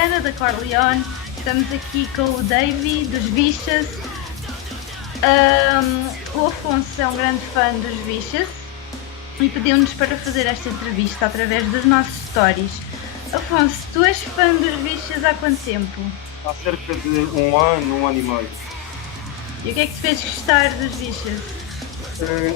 Mariana, da Corleone. Estamos aqui com o Davy, dos Vicious. O Afonso é um grande fã dos Vicious e pediu-nos para fazer esta entrevista através dos nossos stories. Afonso, tu és fã dos Vicious há quanto tempo? Há cerca de um ano e meio. E o que é que te fez gostar dos Vicious?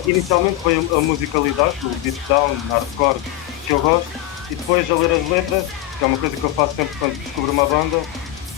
Inicialmente foi a musicalidade, o beatdown, hardcore, que eu gosto, e depois a ler as letras, que é uma coisa que eu faço sempre quando descubro uma banda,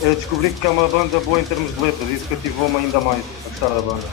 descobri que é uma banda boa em termos de letras, e isso cativou-me ainda mais a gostar da banda.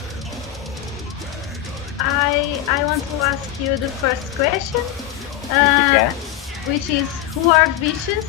I want to ask you the first question, Yeah. which is who are Vicious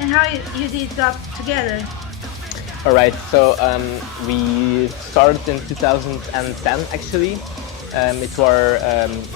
and how you did got together? All right. So we started in 2010 actually. It were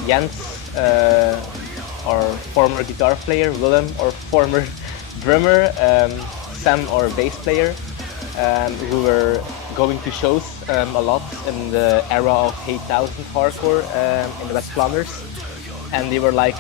Jens, our former guitar player, Willem, our former drummer, Sam, our bass player, who were going to shows a lot in the era of 8000 hardcore in the West Flanders. And they were like,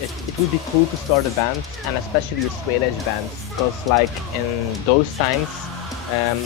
it would be cool to start a band, and especially a straight edge band, because like in those times,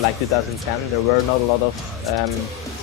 like 2010, there were not a lot of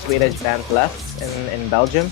straight edge bands left in Belgium.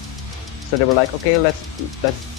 So they were like, okay, let's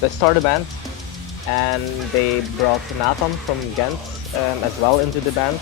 start a band, and they brought Nathan from Ghent as well into the band,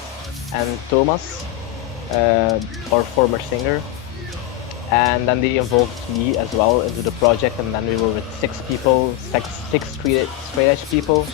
and Thomas, our former singer. And then they involved me as well into the project, and then we were with six straight edge people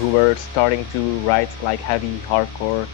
who were starting to write like heavy hardcore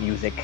music.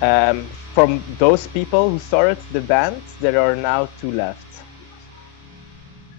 From those people who started the band, there are now two left.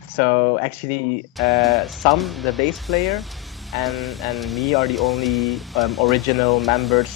So actually Sam, the bass player, and me are the only original members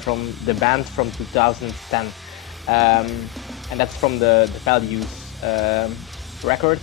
from the band from 2010. And that's from the Values record.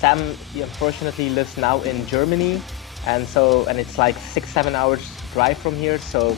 Sam unfortunately lives now in Germany, and it's like 6-7 hours drive from here, so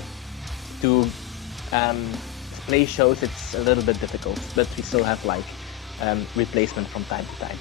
to play shows it's a little bit difficult, but we still have like replacement from time to time.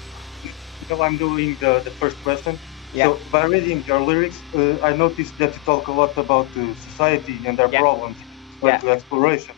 So I'm doing the first question. Yeah. So by reading your lyrics, I noticed that you talk a lot about society and their problems, to exploration.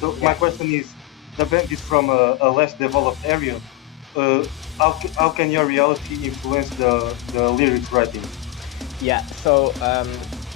So my question is, the band is from a less developed area. How can your reality influence the lyrics writing? Yeah, so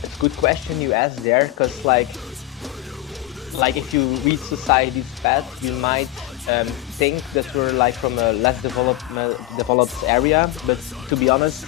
it's a good question you asked there, because like if you read society's path, you might think that we're like from a less developed area, but to be honest,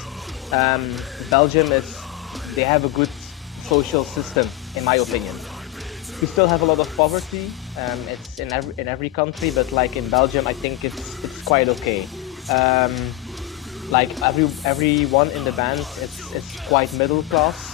Belgium they have a good social system, in my opinion. We still have a lot of poverty. It's in every country, but like in Belgium, I think it's quite okay. Like everyone in the band is quite middle class,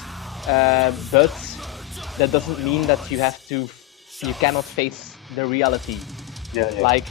but that doesn't mean that you cannot face the reality. Yeah. Like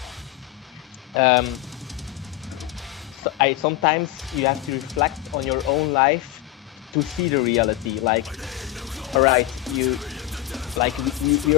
sometimes you have to reflect on your own life to see the reality. Like, all right, you're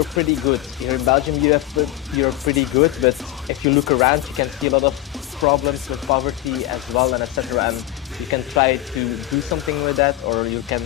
pretty good here in Belgium. You're pretty good, but if you look around, you can see a lot of problems with poverty as well, and etc. And you can try to do something with that, or you can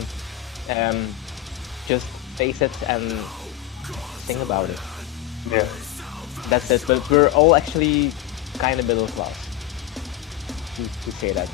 just face it and think about it. Yeah. That's it. But we're all actually kind of middle class, to say that.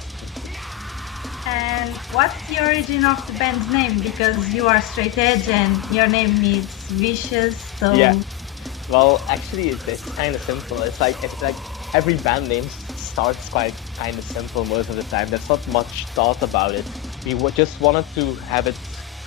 And what's the origin of the band's name? Because you are straight edge and your name is Vicious, so... Yeah. Well, actually, it's kind of simple. It's like every band name starts quite kind of simple most of the time. There's not much thought about it. We just wanted to have it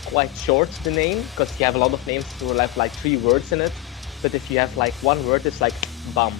quite short, the name, because you have a lot of names who have like 3 words in it. But if you have like 1 word, it's like bam.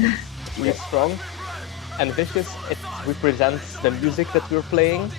It's really strong. And Vicious, it represents the music that we're playing.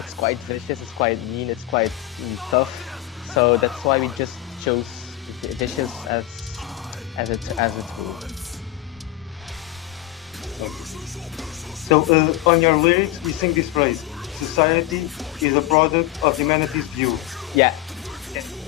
It's quite vicious, it's quite mean, it's quite tough. So that's why we just chose Vicious as it will. So on your lyrics, you sing this phrase: "Society is a product of humanity's view." Yeah.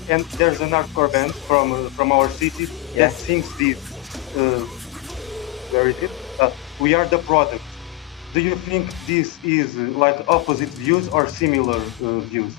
And there's an hardcore band from our city that sings this. Where is it? We are the product. do you think this is like opposite views or similar views?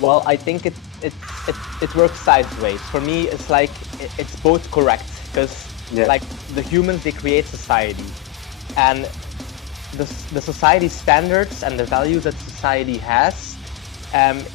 Well, I think it works sideways. For me, it's like it's both correct, because like the humans, they create society, and the society standards and the values that society has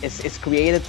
is created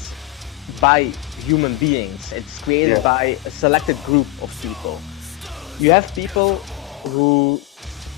by human beings. It's created by a selected group of people. You have people who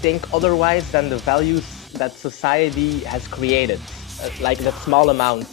think otherwise than the values that society has created, like that small amount.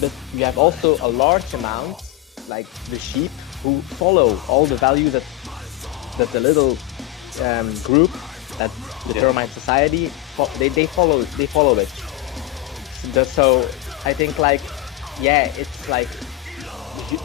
But you have also a large amount, like the sheep, who follow all the values that the little group that determines society, they follow it. So I think like, it's like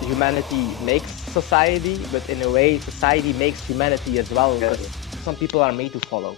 humanity makes society, but in a way society makes humanity as well, because some people are made to follow.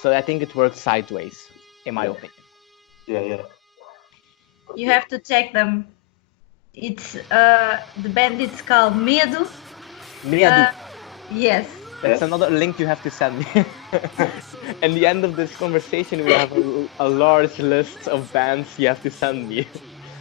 So I think it works sideways, in my opinion. Yeah. You have to check them. It's the band is called Medo. Medo. Yes. That's another link you have to send me. At the end of this conversation, we have a large list of bands you have to send me.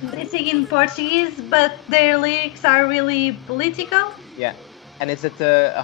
They sing in Portuguese, but their lyrics are really political. Yeah. And is it a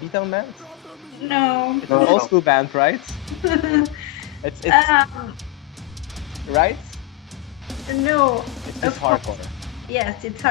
beatdown band? No. It's an old school band, right? It's right? No. It's just hardcore. Yes, it's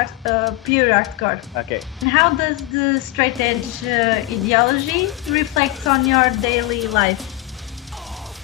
pure hardcore. Okay. And how does the straight edge ideology reflect on your daily life?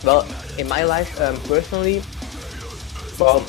Well, in my life, personally, well,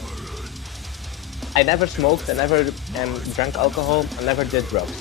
I never smoked, I never drank alcohol, I never did drugs.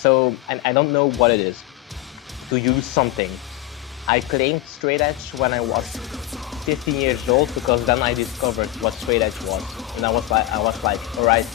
So, I don't know what it is to use something. I claimed straight edge when I was 15 years old, because then I discovered what straight edge was. And I was like, all right,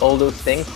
all those things,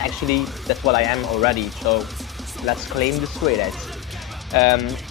actually, that's what I am already. So let's claim the straight edge.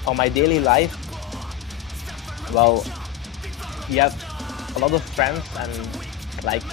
On my daily life, well, you have a lot of friends, and like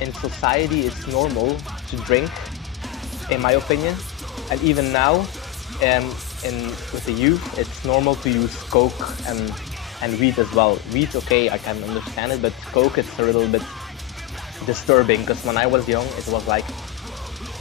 in society, it's normal to drink, in my opinion. And even now, with the youth, it's normal to use coke and weed as well. Weed, okay, I can understand it, but coke, it's a little bit disturbing, because when I was young, it was like,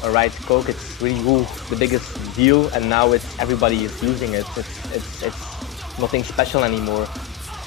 alright, coke, it's really the biggest deal, and now everybody is using it. It's nothing special anymore.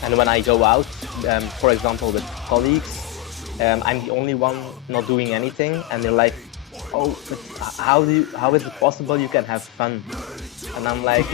And when I go out, for example, with colleagues, I'm the only one not doing anything, and they're like, oh, but how is it possible you can have fun? And I'm like,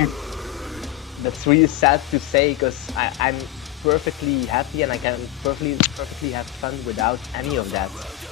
that's really sad to say, because I'm perfectly happy and I can perfectly have fun without any of that.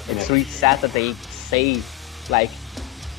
It's really sad that they say, like,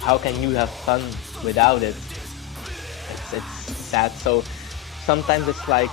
how can you have fun without it? It's sad. So sometimes it's like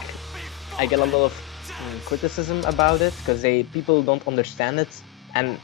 I get a lot of criticism about it, because people don't understand it, and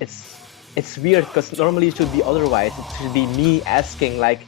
it's weird, because normally it should be otherwise. It should be me asking, like,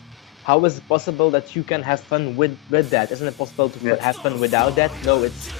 how is it possible that you can have fun with that? Isn't it possible to have fun without that? No, it's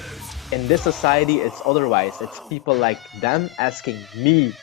in this society, it's otherwise. It's people like them asking me,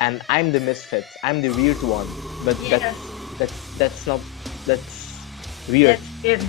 and I'm the misfit. I'm the weird one. But that's weird. That's weird.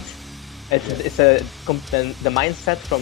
It's the mindset from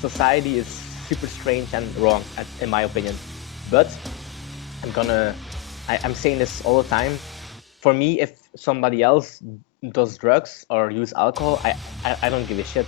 society is super strange and wrong, in my opinion. But I'm saying this all the time. For me, if somebody else does drugs or use alcohol, I don't give a shit.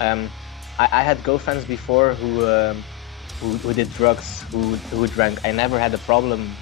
I had girlfriends before who did drugs, who drank. I never had a problem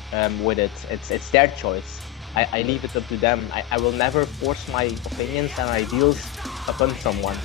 with it. It's their choice. I leave it up to them. I will never force my opinions and ideals upon someone.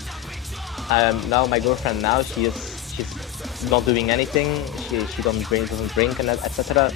Now my girlfriend she's not doing anything. She doesn't drink and etc.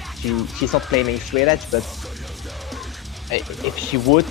She's not claiming straight edge, but if she would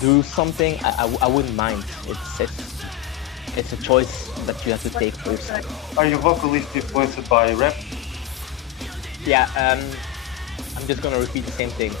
do something, I wouldn't mind. It's a choice that you have to take for yourself. Are you vocalist influenced by rap? Yeah, I'm just gonna repeat the same thing.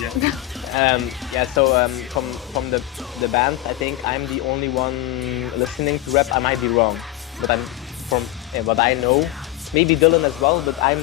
Yeah. So from the band, I think I'm the only one listening to rap. I might be wrong, but I'm from what I know. Maybe Dylan as well, but I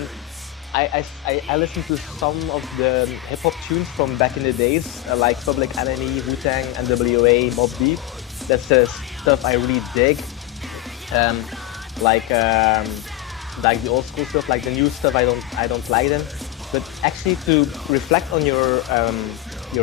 listen to some of the hip hop tunes from back in the days, like Public Enemy, Wu-Tang, NWA, Mobb Deep. That's the stuff I really dig. um, like um, like the old school stuff, like the new stuff. I don't like them. But actually, to reflect on your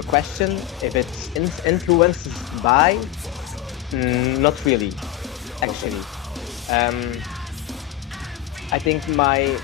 question, if it's influenced by, not really, actually. I think I'm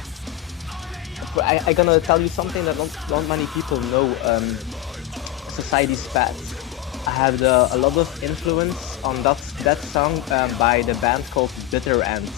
gonna tell you something that not many people know. Society's Bad. I had a lot of influence on that song by the band called Bitter End.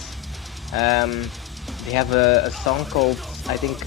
They have a song called, I think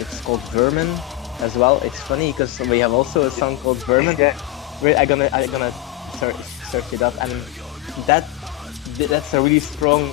it's called Vermin as well. It's funny because we have also a song called Vermin. Yeah. Wait, I'm gonna search it up, and that's a really strong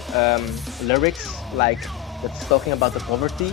lyrics, like that's talking about the poverty,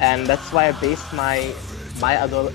and that's why I based my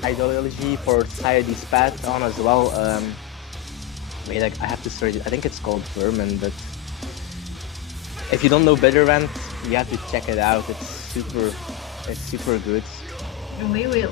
ideology for Society's Bad on as well. Wait, I have to search it. I think it's called Vermin, but if you don't know Bitter End, you have to check it out. It's super good. We will.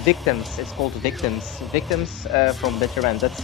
Victims. It's called Victims. Victims from Bitter End. That's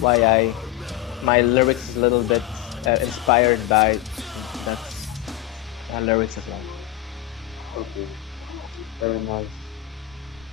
why my lyrics is a little bit inspired by that lyrics as well. Okay. Very nice.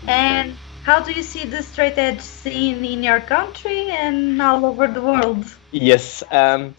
And how do you see the straight edge scene in your country and all over the world? Yes, that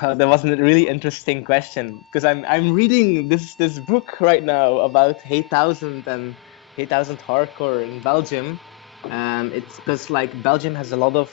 was a really interesting question because I'm reading this book right now about 8000 and 8000 hardcore in Belgium. It's because like Belgium has a lot of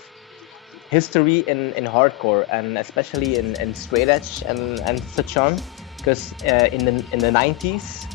history in hardcore, and especially in straight edge and such on. Because in the 90s,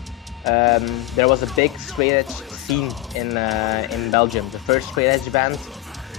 there was a big straight edge scene in Belgium. The first straight edge band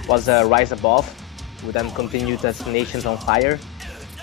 was Rise Above, who then continued as Nations on Fire,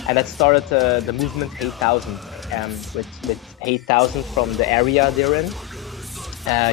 and that started the movement 8000, with 8000 from the area they're in.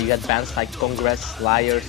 You had bands like Congress, Liars,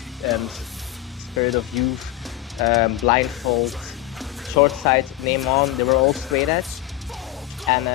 Spirit of Youth, Blindfold, Shortside, name on. They were all straight edge, and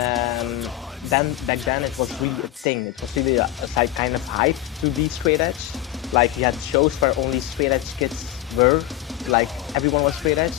then back then it was really a thing. It was really a kind of hype to be straight edge. Like you had shows where only straight edge kids were, like everyone was straight edge.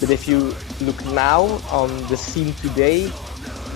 But if you look now on the scene today,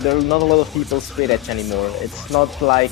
there are not a lot of people straight edge anymore. It's not like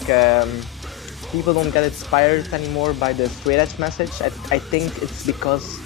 people don't get inspired anymore by the straight edge message. I think it's because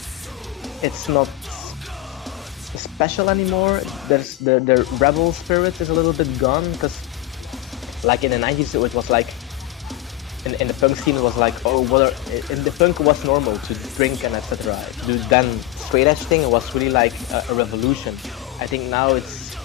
it's not special anymore. There's the rebel spirit is a little bit gone, because like in the 90s it was like in the punk scene it was like, oh, in the punk it was normal to drink and etc. Then straight edge thing was really like a revolution. I think now it's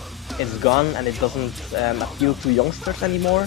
gone and it doesn't appeal to youngsters anymore.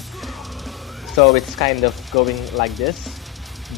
So it's kind of going like this.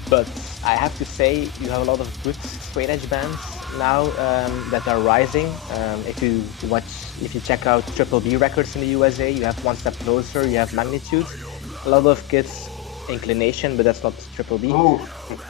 But I have to say, you have a lot of good straight edge bands now that are rising. If you check out Triple B Records in the USA, you have One Step Closer, you have Magnitude. A lot of kids, Inclination, but that's not Triple B.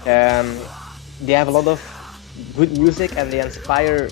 They have a lot of good music and they inspire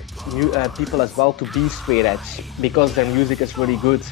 people as well to be straight edge because their music is really good.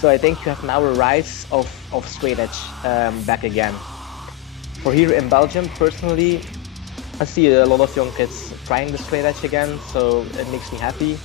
So I think you have now a rise of straight edge back again. For here in Belgium, personally, I see a lot of young kids trying the straight edge again, so it makes me happy.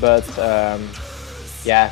But yeah,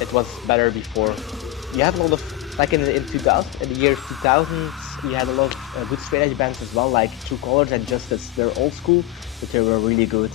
it was better before. You have a lot of, like in the year 2000, you had a lot of good straight edge bands as well, like True Colors and Justice. They're old school, but they were really good.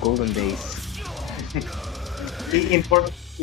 Golden days. In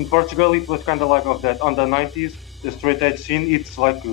Portugal, it was kind of like of that. On the 90s, the straight edge scene, it's like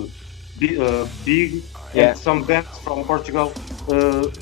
big, Yeah. and some bands from Portugal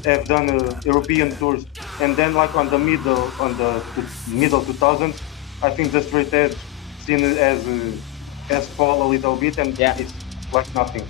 have done European tours. And then, like on the middle 2000s, I think the straight edge scene has fallen a little bit, and Yeah. it's like nothing.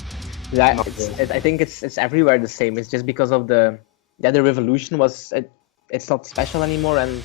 Yeah, I think it's everywhere the same. It's just because of the revolution was it's not special anymore, and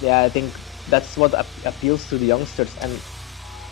yeah, I think that's what appeals to the youngsters. And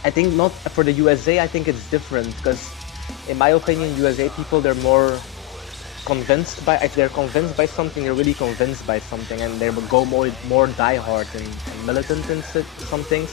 I think not for the USA. I think it's different because, in my opinion, USA people, they're more convinced by, if they're convinced by something, they're really convinced by something, and they will go more diehard and militant in some things.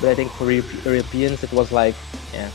But I think for Europeans, it was like, yeah.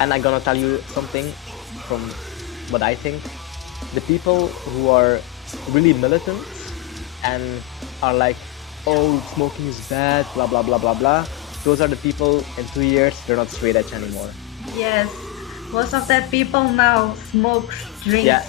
And I'm gonna tell you something from what I think. The people who are really militant and are like oh, smoking is bad, blah blah blah blah blah. Those are the people in 2 years they're not straight edge anymore. Yes, most of that people now smokes, drinks. Yeah,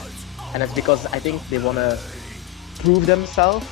and it's because I think they wanna prove themselves,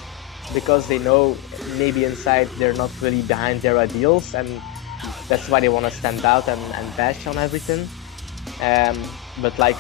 because they know maybe inside they're not really behind their ideals, and that's why they want to stand out and bash on everything. But like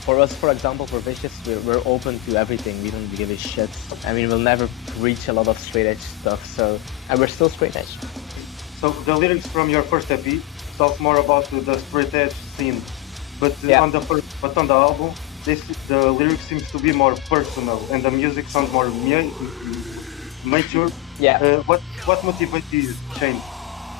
for us, for example, for Vicious, we're open to everything. We don't give a shit. I mean, we'll never reach a lot of straight edge stuff. So, and we're still straight edge. So the lyrics from your first EP talk more about the straight edge scene, but on the album, the lyrics seems to be more personal, and the music sounds more mature. Yeah. What motivated you to change?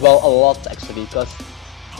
Well, a lot actually, because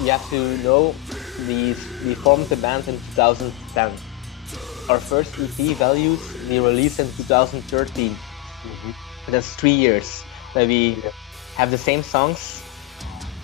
you have to know we formed the band in 2010. Our first EP, Values, we released in 2013. That's 3 years that we have the same songs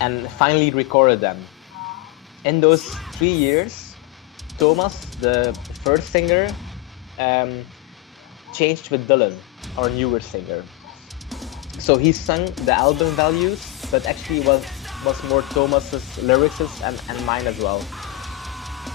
and finally recorded them. In those 3 years, Thomas, the first singer, changed with Dylan, our newer singer. So he sung the album Values, but actually was more Thomas's lyrics and mine as well.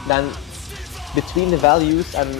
Then between the Values and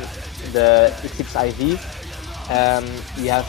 the xVICIouSx, we have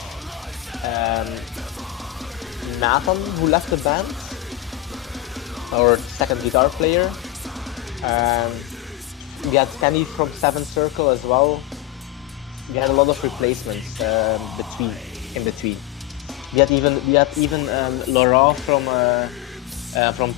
Nathan, who left the band, our second guitar player. We had Kenny from Seven Circle as well. We had a lot of replacements in between. We had even Laurent from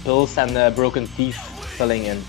Pills and Broken Teeth filling in.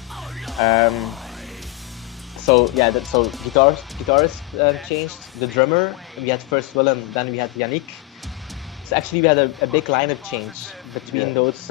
So guitarist changed. The drummer, we had first Willem, then we had Yannick. So actually we had a big lineup change between those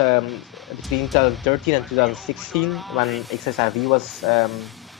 between 2013 and 2016 when xVICIouSx was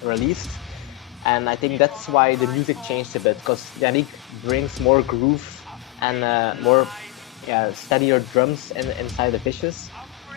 released. And I think that's why the music changed a bit, because Yannick brings more groove and more steadier drums inside the Vicious,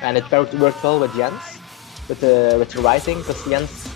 and it worked well with Jens with the writing, because Jens,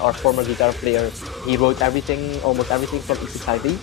our former guitar player, he wrote almost everything from xVICIouSx.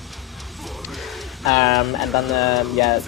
And then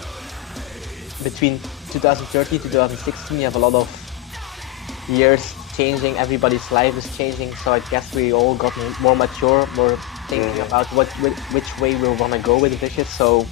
between 2013 to 2016 you have a lot of years changing, everybody's life is changing, so I guess we all got more mature, more thinking about which way we want to go with Vicious. So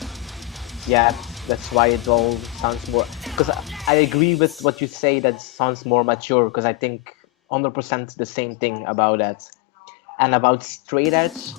yeah, that's why it all sounds more, because I agree with what you say, that sounds more mature, because I think 100% the same thing about that. And about straight edge,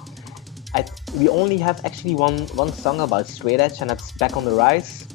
we only have actually one song about straight edge, and that's Back on the Rise.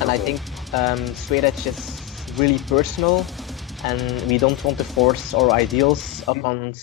And I think straight edge is really personal, and we don't want to force our ideals upon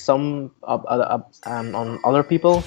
on other people.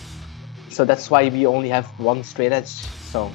So that's why we only have one straight edge song,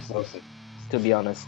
to be honest.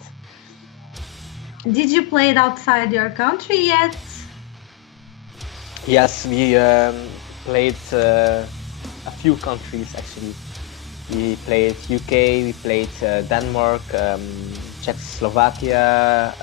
Did you play it outside your country yet? Yes, we played a few countries actually. We played UK, we played Denmark, Czechoslovakia,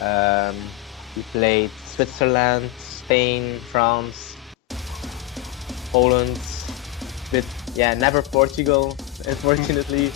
we played Switzerland, Spain, France, Poland, but never Portugal, unfortunately.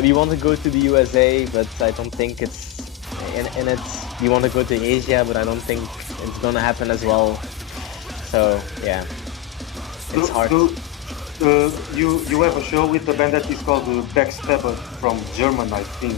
We want to go to the USA, but I don't think it's in it. We want to go to Asia, but I don't think it's gonna happen as well. So yeah, it's hard. You have a show with the band that is called Backstab from German, I think.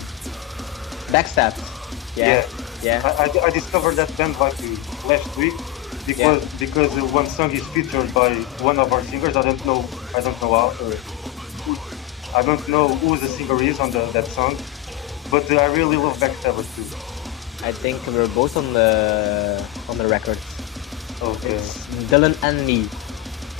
Backstab. Yeah. I discovered that band like last week because one song is featured by one of our singers. I don't know who the singer is on that song, but I really love Backstab too. I think we're both on the record. Okay. It's Dylan and me.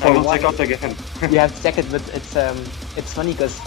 I will check out again. You have to check it, but it's funny because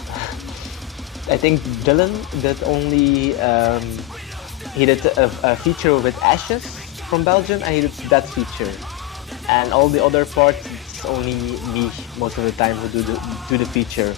I think Dylan did only he did a feature with Ashes from Belgium, and he did that feature, and all the other parts it's only me most of the time who do the feature.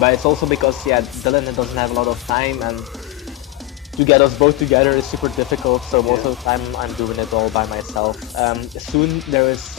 But it's also because Dylan doesn't have a lot of time, and to get us both together is super difficult, so most of the time I'm doing it all by myself. Soon there is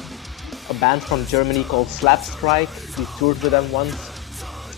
a band from Germany called Slapstrike. We toured with them once.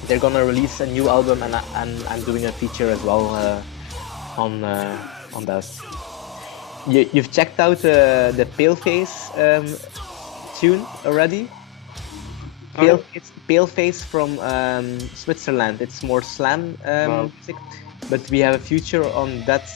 They're gonna release a new album, and I'm doing a feature as well on that. You've checked out the Paleface tune already? Paleface from Switzerland. It's more slam music, but we have a feature on that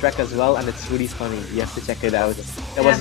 track as well, and it's really funny. You have to check it out. It was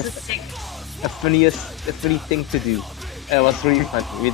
a funny thing to do. It was really funny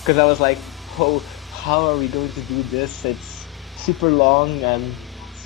because I was like, oh, how are we going to do this? It's super long and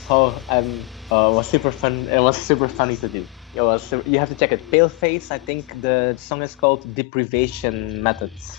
it was super fun. It was super funny to do. You have to check it. Paleface. I think the song is called Deprivation Methods.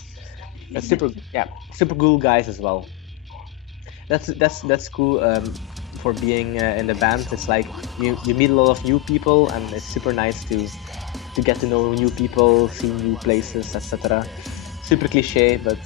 Super cool guys as well. That's cool for being in the band. It's like you meet a lot of new people, and it's super nice to get to know new people, see new places, etc. Super cliche, but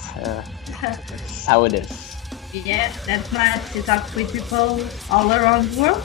that's how it is. Yes, that's nice to talk with people all around the world.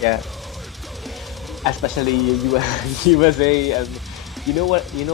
Yeah. Especially USA, and you know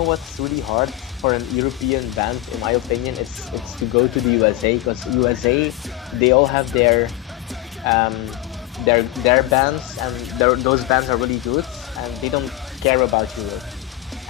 what's really hard for an European band, in my opinion, it's to go to the USA, because USA, they all have their bands, and those bands are really good, and they don't care about Europe.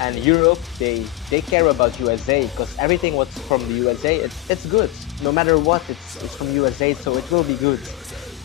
And Europe, they care about USA, because everything what's from the USA, it's good. No matter what, it's from USA, so it will be good.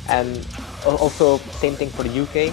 And also same thing for the UK.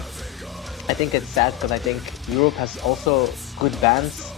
I think it's sad because I think Europe has also good bands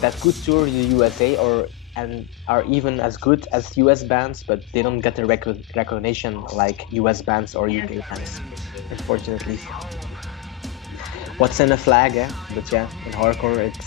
that could tour the USA and are even as good as US bands, but they don't get the recognition like US bands or UK bands, unfortunately. What's in a flag, eh? But yeah, in hardcore it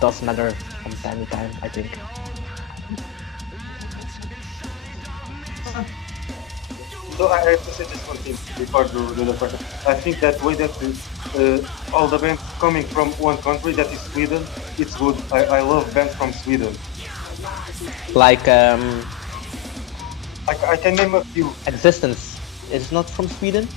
does matter from time to time, I think. So I have to say just one thing before do the question. I think that way that all the bands coming from one country, that is Sweden, it's good. I love bands from Sweden. Like I can name a few. Existence is not from Sweden.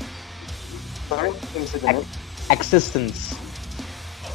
Sorry, can you say the name? Existence.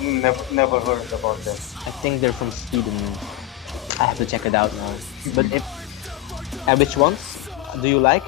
Never heard about them. I think they're from Sweden. I have to check it out now. But which ones do you like?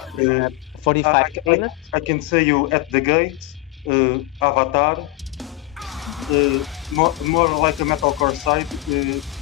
45 minutes? I can say you At the Gate, Avatar, more like a metalcore side.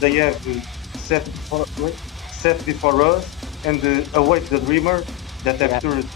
They have Set Before Us and Awake the Dreamer that have toured.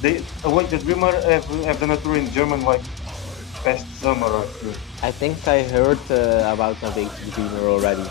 They Awake the Dreamer have done a tour in German like past summer or two. I think I heard about Awake the Dreamer already.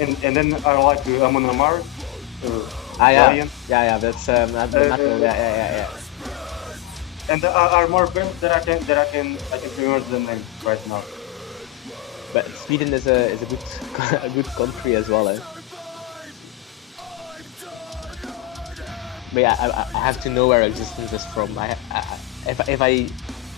And then I like Amon Amar. Yeah, that's metal. Yeah. And there are more bands that I can remember the name right now. But Sweden is a good country as well, eh? But yeah, I have to know where Existence is from. If I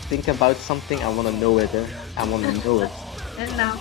think about something, I want to know it. I want to know it. And now.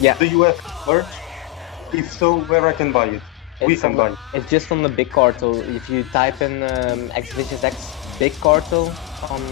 Yeah. Do you have merch? If so, where I can buy it? We can buy it. It's just on the Big Cartel. If you type in xVICIOUSx Big Cartel on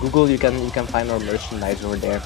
Google, you can find our merchandise over there.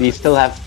We still have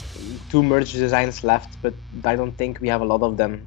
2 merch designs left, but I don't think we have a lot of them.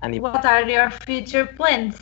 What are your future plans?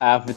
The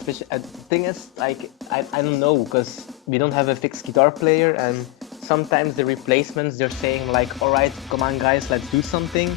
thing is, like, I don't know, because we don't have a fixed guitar player, and sometimes the replacements, they're saying like, all right, come on guys, let's do something,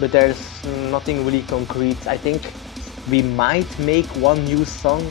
but there's nothing really concrete. I think we might make one new song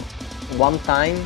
one time,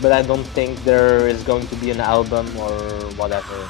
but I don't think there is going to be an album or whatever.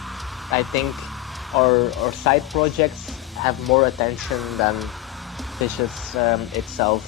I think our side projects have more attention than Vicious itself.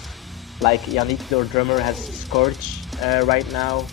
Like Yannick, our drummer, has Scorch right now.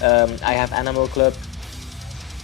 I have Animal Club.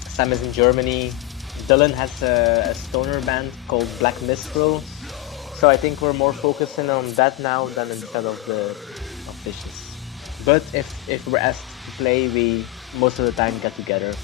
Sam is in Germany. Dylan has a stoner band called Black Mistral. So I think we're more focusing on that now than instead of Vicious. But if we're asked to play, we most of the time get together.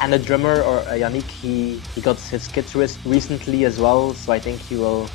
And the drummer, or Yannick, he got his guitarist recently as well, so I think he will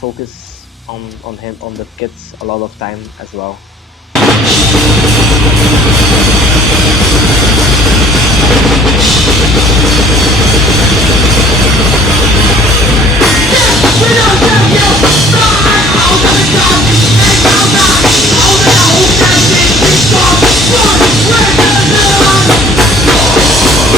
focus on the kids a lot of time as well.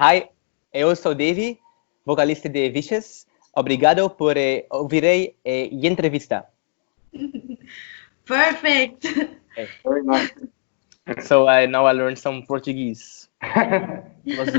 Hi, eu sou Davy, vocalista de xVICIOUSx. Obrigado por ouvir a entrevista. Perfect. Very nice. So now I learned some Portuguese. It was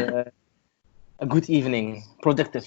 a good evening, productive.